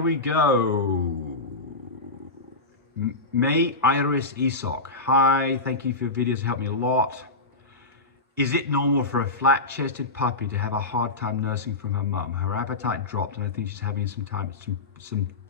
here we go. May Iris Esoc. Hi, thank you for your videos, helped me a lot. Is it normal for a flat-chested puppy to have a hard time nursing from her mum? Her appetite dropped and I think she's having some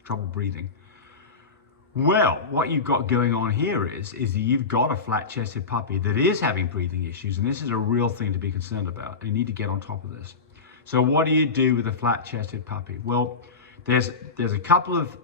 trouble breathing. Well, what you've got going on here is that you've got a flat-chested puppy that is having breathing issues, and this is a real thing to be concerned about. You need to get on top of this. So what do you do with a flat-chested puppy? Well, there's a couple of,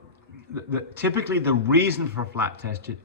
typically the reason for a flat-chested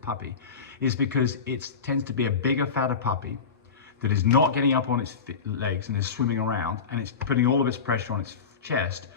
puppy is because it tends to be a bigger, fatter puppy that is not getting up on its legs and is swimming around, and it's putting all of its pressure on its chest.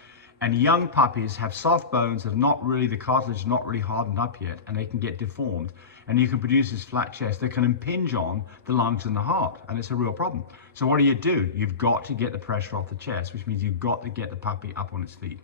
And young puppies have soft bones that are not really, the cartilage is not really hardened up yet, and they can get deformed. And you can produce this flat chest that can impinge on the lungs and the heart, and it's a real problem. So what do? You've got to get the pressure off the chest, which means you've got to get the puppy up on its feet.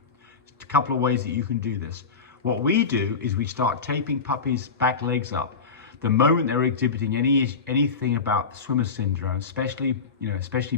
There's a couple of ways that you can do this. What we do is we start taping puppies' back legs up. The moment they're exhibiting anything about swimmer syndrome, especially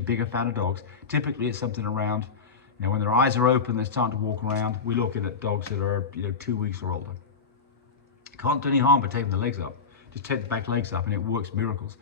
bigger, fatter dogs, typically it's something around, when their eyes are open, they're starting to walk around. We're looking at dogs that are 2 weeks or older. Can't do any harm by taping the legs up. Just tape the back legs up and it works miracles.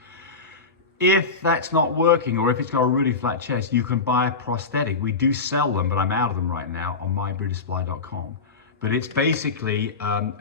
If that's not working, or if it's got a really flat chest, you can buy a prosthetic. We do sell them, but I'm out of them right now on mybritishsupply.com. But it's basically a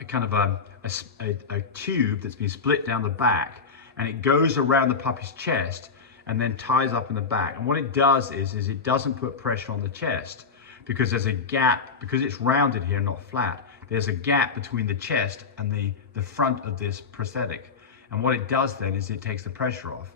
tube that's been split down the back, and it goes around the puppy's chest and then ties up in the back. And what it does is it doesn't put pressure on the chest, because there's a gap, because it's rounded here, not flat. There's a gap between the chest and the front of this prosthetic. And what it does then is it takes the pressure off,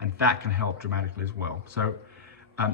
and that can help dramatically as well. So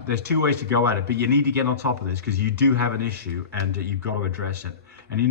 there's two ways to go at it, but you need to get on top of this because you do have an issue and you've got to address it. And it's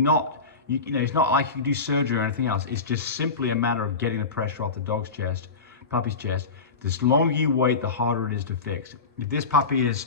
not like you can do surgery or anything else. It's just simply a matter of getting the pressure off the dog's chest, puppy's chest. The longer you wait, the harder it is to fix. If this puppy is,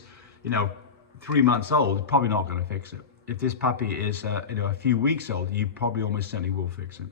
3 months old, you're probably not going to fix it. If this puppy is, a few weeks old, you probably almost certainly will fix it.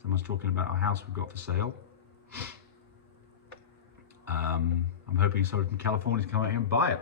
Someone's talking about a house we've got for sale. I'm hoping someone from California to come out here and buy it.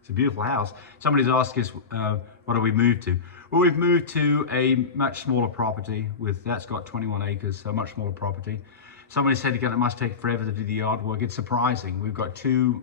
It's a beautiful house. Somebody's asked us, what do we move to? Well, we've moved to a much smaller property that's got 21 acres, so a much smaller property. Somebody said again, it must take forever to do the yard work. It's surprising. We've got two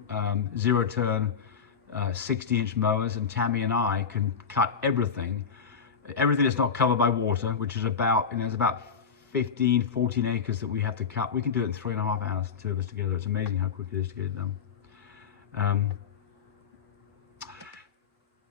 zero-turn 60-inch mowers, and Tammy and I can cut everything that's not covered by water, which is about, there's about 14 acres that we have to cut. We can do it in 3.5 hours, the two of us together. It's amazing how quick it is to get it done.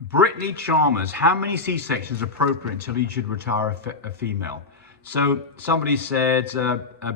Brittany Chalmers, how many C-sections are appropriate until you should retire a female? So somebody said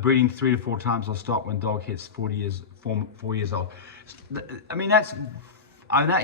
breeding 3 to 4 times will stop when dog hits 4 years old. I mean, that's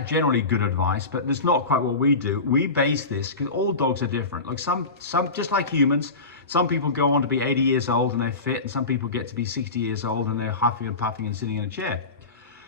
generally good advice, but that's not quite what we do. We base this, because all dogs are different. Like some just like humans, some people go on to be 80 years old and they're fit, and some people get to be 60 years old and they're huffing and puffing and sitting in a chair.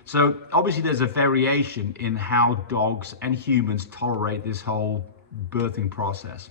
So obviously there's a variation in how dogs and humans tolerate this whole birthing process.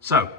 So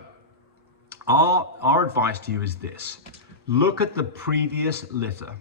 our advice to you is this: look at the previous litter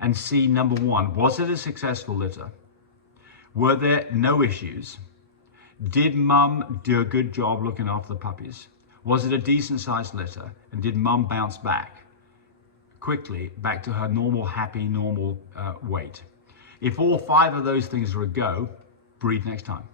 and see, number one, was it a successful litter? Were there no issues? Did mum do a good job looking after the puppies? Was it a decent sized litter? And did mum bounce back quickly back to her normal, happy, normal weight? If all 5 of those things are a go, breed next time.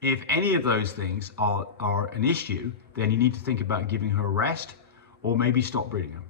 If any of those things are an issue, then you need to think about giving her a rest, or maybe stop breeding her.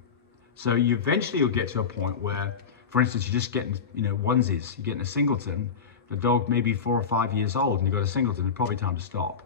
So you'll get to a point where, for instance, you're just getting, onesies, you're getting a singleton, the dog may be 4 or 5 years old and you've got a singleton, it's probably time to stop.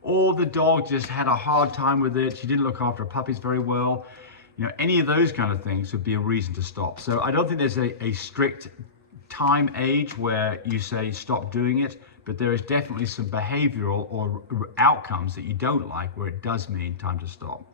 Or the dog just had a hard time with it, she didn't look after her puppies very well. Any of those kind of things would be a reason to stop. So I don't think there's a strict time age where you say stop doing it, but there is definitely some behavioral or outcomes that you don't like where it does mean time to stop.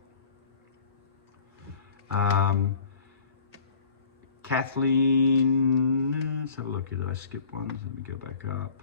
Kathleen, let's have a look here. Did I skip one? Let me go back up.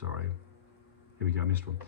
Sorry. Here we go, I missed one.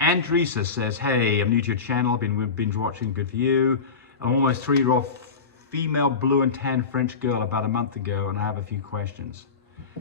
Andresa says, hey, I'm new to your channel. I've been binge watching. Good for you. I'm almost 3 years off female blue and tan French girl about a month ago, and I have a few questions.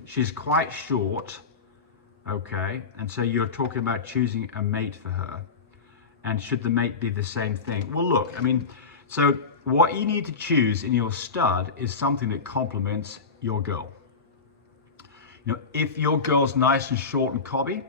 She's quite short, okay, and so you're talking about choosing a mate for her. And should the mate be the same thing? Well, look, I mean, so what you need to choose in your stud is something that complements your girl. You know, if your girl's nice and short and cobby,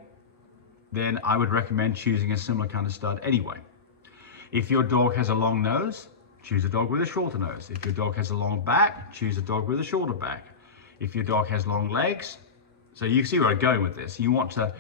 then I would recommend choosing a similar kind of stud anyway. If your dog has a long nose, choose a dog with a shorter nose. If your dog has a long back, choose a dog with a shorter back. If your dog has long legs, so you see where I'm going with this. You want to,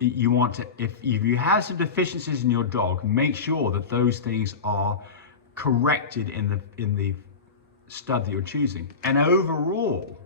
if you have some deficiencies in your dog, make sure that those things are corrected in the stud that you're choosing. And overall,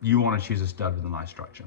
you want to choose a stud with a nice structure.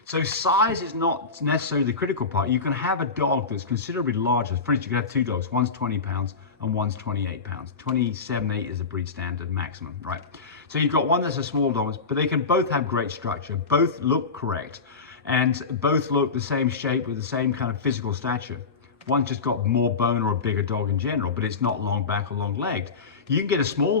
So size is not necessarily the critical part. You can have a dog that's considerably larger. For instance, you can have two dogs. One's 20 pounds and one's 28 pounds. 27.8 is a breed standard maximum, right? So you've got one that's a small dog, but they can both have great structure, both look correct, and both look the same shape with the same kind of physical stature. One's just got more bone or a bigger dog in general, but it's not long back or long legged. You can get a small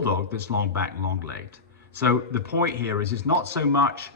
dog that's long back and long legged. So the point here is it's not so much,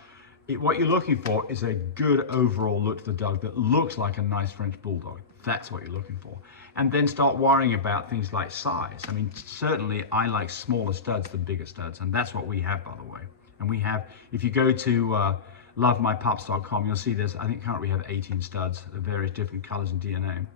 what you're looking for is a good overall look to the dog that looks like a nice French bulldog. That's what you're looking for. And then start worrying about things like size. I mean, certainly I like smaller studs than bigger studs, and that's what we have, by the way. And we have, if you go to lovemypups.com, you'll see this. I think currently we have 18 studs of various different colors and DNA.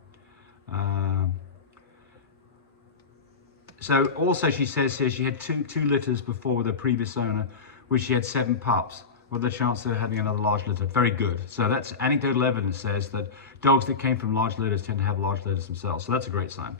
So also she says here she had two litters before with her previous owner, which she had 7 pups. What are the chances of having another large litter? Very good. So that's anecdotal evidence says that dogs that came from large litters tend to have large litters themselves. So that's a great sign.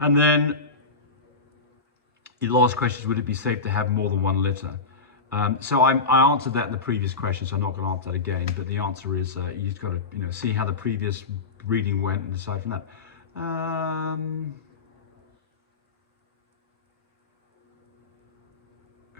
And then the last question is, would it be safe to have more than one litter? So I answered that in the previous question, so I'm not going to answer that again. But the answer is you just got to see how the previous breeding went and decide from that.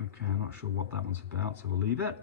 Okay, I'm not sure what that one's about, so we'll leave it.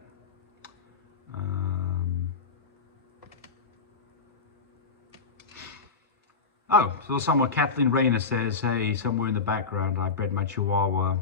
So someone, Kathleen Rayner says, hey, somewhere in the background, I bred my Chihuahua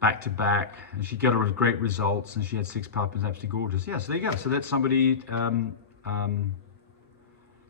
back to back, and she got her great results, and she had 6 puppies, absolutely gorgeous. Yeah, so there you go. So that's somebody,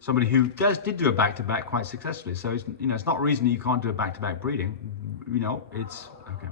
somebody who did do a back to back quite successfully. So it's, it's not a reason that you can't do a back to back breeding. It's okay.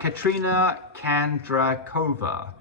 Katrina Kandrakova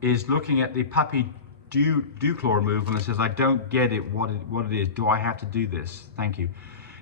is looking at the puppy dew claw removal and says, I don't get it, what it is. Do I have to do this? Thank you.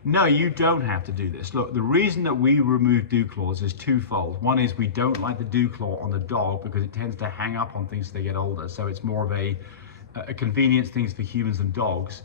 No, you don't have to do this. Look, the reason that we remove dew claws is twofold. One is we don't like the dew claw on the dog because it tends to hang up on things as they get older. So it's more of a convenience thing for humans and dogs.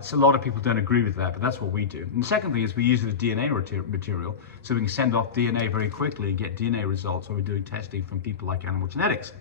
So a lot of people don't agree with that, but that's what we do. And the second thing is we use it as DNA material, so we can send off DNA very quickly and get DNA results when we're doing testing from people like Animal Genetics.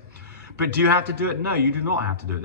But do you have to do it? No, you do not have to do it.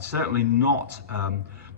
Certainly not a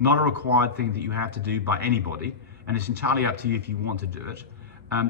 required thing that you have to do by anybody, and it's entirely up to you if you want to do it.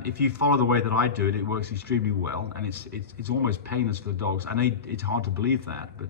If you follow the way that I do it, it works extremely well, and it's almost painless for the dogs. I know it's hard to believe that, but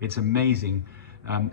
it's amazing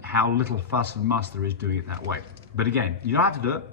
how little fuss and muss there is doing it that way. But again, you don't have to do it,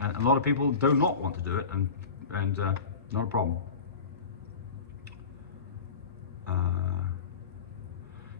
and a lot of people do not want to do it, and not a problem.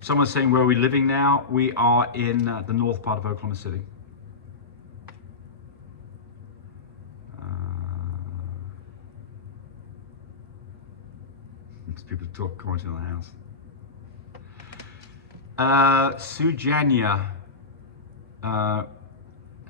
Someone's saying, where are we living now? We are in the north part of Oklahoma City. People commenting on the house. Sujanya,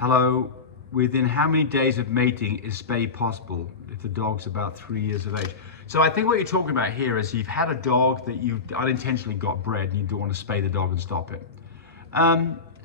hello. Within how many days of mating is spay possible if the dog's about 3 years of age? So I think what you're talking about here is you've had a dog that you unintentionally got bred and you don't want to spay the dog and stop it.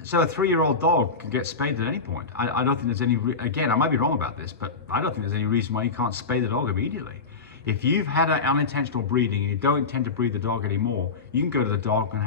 So a 3-year-old dog can get spayed at any point. I don't think there's any, again, I might be wrong about this, but I don't think there's any reason why you can't spay the dog immediately. If you've had an unintentional breeding and you don't intend to breed the dog anymore, you can go to the dog and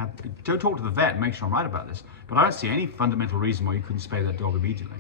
don't talk to the vet and make sure I'm right about this, but I don't see any fundamental reason why you couldn't spay that dog immediately.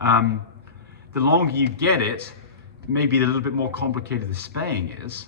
The longer you get it, maybe a little bit more complicated the spaying is,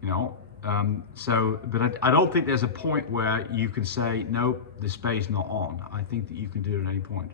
but I don't think there's a point where you can say, no, the spay's not on. I think that you can do it at any point.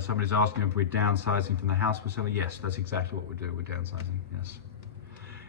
Somebody's asking if we're downsizing from the house we're selling. Yes, that's exactly what we're doing. We're downsizing, yes.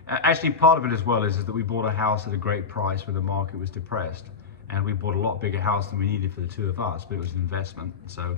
Actually, part of it as well is that we bought a house at a great price when the market was depressed. And we bought a lot bigger house than we needed for the two of us, but it was an investment. So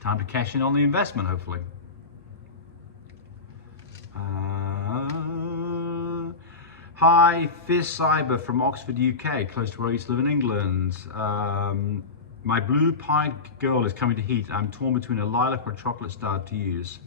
time to cash in on the investment, hopefully. Hi, Fizz Cyber from Oxford, UK, close to where I used to live in England. My blue pied girl is coming to heat. I'm torn between a lilac or a chocolate star to use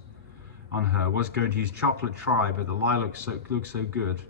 on her. Was going to use chocolate try, but the lilac looks so good.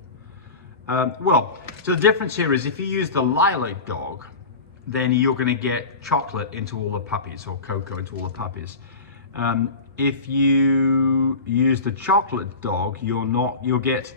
Well, so the difference here is if you use the lilac dog, then you're going to get chocolate into all the puppies, or cocoa into all the puppies. If you use the chocolate dog, you'll get,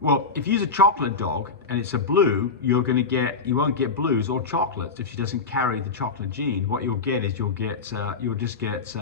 well, if you use a chocolate dog and it's a blue, you won't get blues or chocolates if she doesn't carry the chocolate gene. What you'll get is you'll just get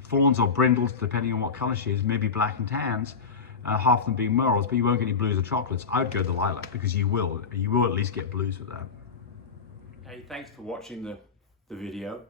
fawns or brindles, depending on what color she is, maybe black and tans, half of them being merles, but you won't get any blues or chocolates. I would go the lilac because you will at least get blues with that. Hey, thanks for watching the video.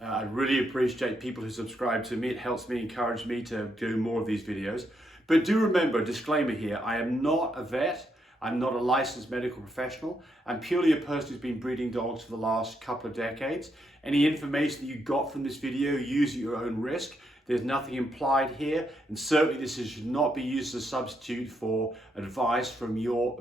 I really appreciate people who subscribe to me. It helps me, encourage me to do more of these videos. But do remember, disclaimer here, I am not a vet. I'm not a licensed medical professional. I'm purely a person who's been breeding dogs for the last couple of decades. Any information that you got from this video, use at your own risk. There's nothing implied here, and certainly this should not be used as a substitute for advice from your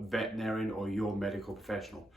veterinarian or your medical professional.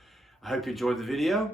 I hope you enjoyed the video.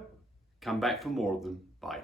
Come back for more of them. Bye.